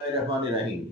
रहीम।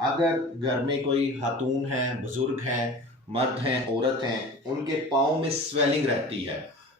अगर घर में कोई खातून है, बुजुर्ग हैं, मर्द हैं, औरत हैं, उनके पाँव में स्वेलिंग रहती है,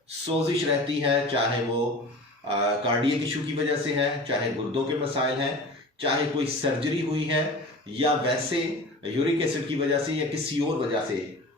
सोजिश रहती है, चाहे वो कार्डियक इशू की वजह से है, चाहे गुर्दों के मसाइल हैं, चाहे कोई सर्जरी हुई है, या वैसे यूरिक एसिड की वजह से या किसी और वजह से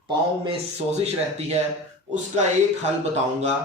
पाँव में सोजिश रहती है, उसका एक हल बताऊंगा।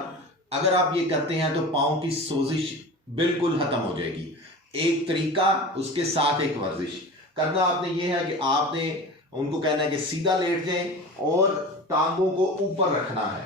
अगर आप ये करते हैं तो पाँव की सोजिश बिल्कुल खत्म हो जाएगी। एक तरीका, उसके साथ एक वर्जिश करना आपने ये है कि आपने उनको कहना है कि सीधा लेट जाएं और टांगों को ऊपर रखना है।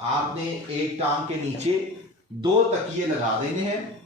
आपने एक टांग के नीचे दो तकिए लगा देने हैं।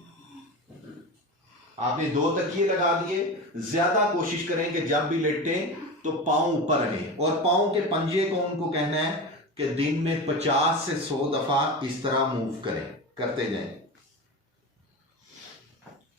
आपने दो तकिए लगा दिए। ज्यादा कोशिश करें कि जब भी लेटें तो पांव ऊपर रहे और पांव के पंजे को उनको कहना है कि दिन में 50 से 100 दफा इस तरह मूव करें, करते जाएं।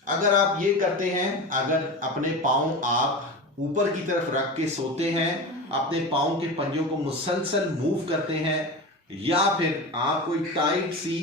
अगर आप ये करते हैं, अगर अपने पाँव आप ऊपर की तरफ रख के सोते हैं, अपने पाँव के पंजों को मुसलसल मूव करते हैं, या फिर आप कोई टाइट सी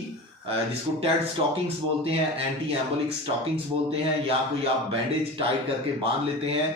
जिसको टेड स्टॉकिंग्स बोलते हैं, एंटी एम्बोलिक स्टॉकिंग्स बोलते हैं, या कोई आप बैंडेज टाइट करके बांध लेते हैं,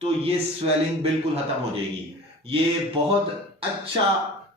तो ये स्वेलिंग बिल्कुल खत्म हो जाएगी। ये बहुत अच्छा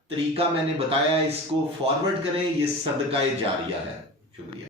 तरीका मैंने बताया, इसको फॉरवर्ड करें, ये सदका जारिया है। शुक्रिया।